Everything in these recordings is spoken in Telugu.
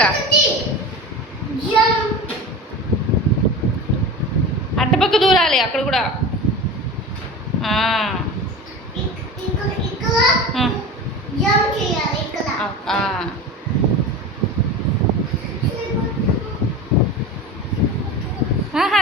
ఆనక అట్టపక్క దూరాలి అక్కడ కూడా.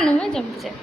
నువ్వే జంప్ చేయి.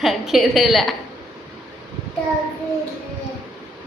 తగ్గేదేలా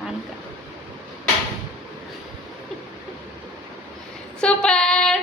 అనక. సూపర్.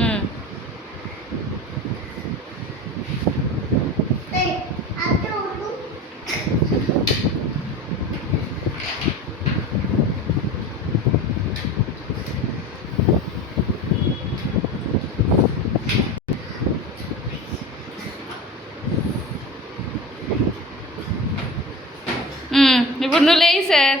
ఇప్పుడు నువ్వు లేయి సార్.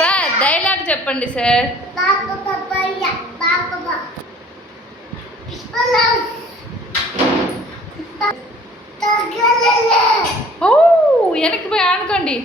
సార్ డైలాగ్ చెప్పండి సార్. ఓ వెనక్కి పోయి ఆడుకోండి.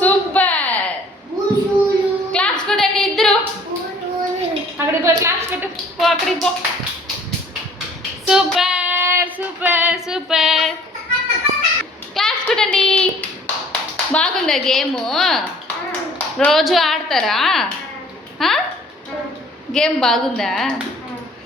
సూపర్. క్లాప్స్ కొట్టండి ఇద్దరు. అక్కడికి పో, క్లాప్స్ కొట్టు. పో అక్కడికి పో. Super super super. క్లాప్స్ కొట్టండి. బాగుందా గేము? రోజు ఆడతారా? గేమ్ బాగుందా?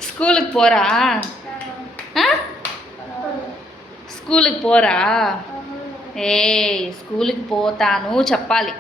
స్కూల్కి పోరా? స్కూల్కి పోరా? ఏ స్కూల్కి పోతాను చెప్పాలి.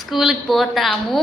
స్కూల్కి పోతాము.